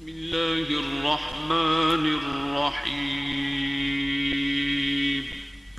বিসমিল্লাহির রহমানির রহিম।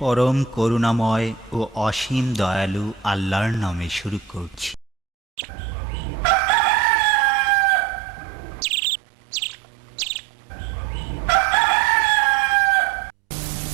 পরম করুণাময় ও অসীম দয়ালু আল্লাহর নামে শুরু করছি।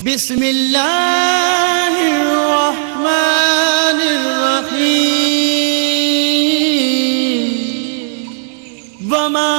বিসমিল্লাহির রহমানির রহিম। ওয়ামা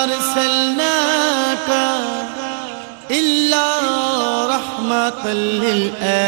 আরসালনাকা ইল্লা রাহমাতাল লিল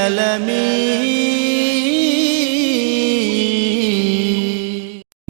আলামিন।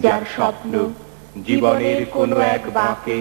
যার স্বপ্ন জীবনের কোনো এক বাঁকে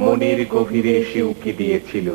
মনের গভীরে এসে উকি দিয়েছিল,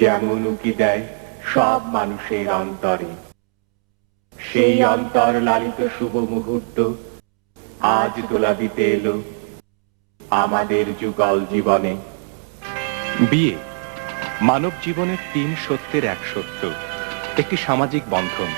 যেমন উকি দেয় সব মানুষের অন্তরে। সেই অন্তর লালিত শুভ মুহূর্ত আজ দোলা দিতে এলো আমাদের যুগল জীবনে। বিয়ে মানব জীবনের 3 সত্যের এক সত্য, একটি সামাজিক বন্ধন।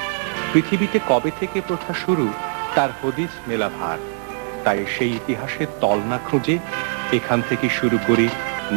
পৃথিবীতে কবে থেকে প্রথা শুরু তার হদিস মেলা ভার। তাই সেই ইতিহাসের তল না খুঁজে এখান থেকে শুরু করি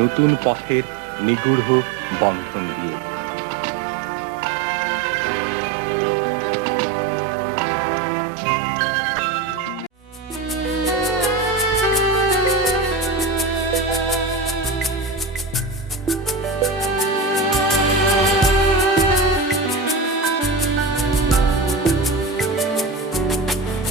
নতুন পথের নিগূঢ় বন্ধন দিয়ে।